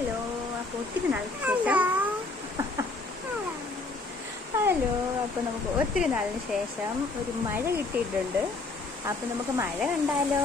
Hello. അപ്പോൾ ഒത്തിരി നാളിന് ശേഷം ഹലോ. അപ്പോൾ നമുക്ക് ഒത്തിരി നാളിന് ശേഷം ഒരു മഴ കിട്ടിയിട്ടുണ്ട്. അപ്പോൾ നമുക്ക് മഴ കണ്ടാലോ?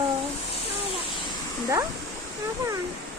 എന്താ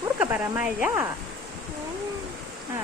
ഉറക്കെ പറ, മഴ. ആ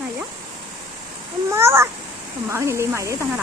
മഴ അമ്മാവനില്ലേ? ഈ മഴയെ തങ്ങളുടെ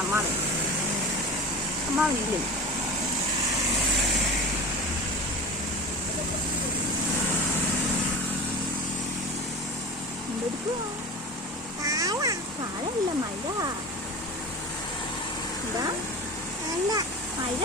അമ്മാവനില്ലേ? കാലല്ല, മഴ. എന്താ മഴ?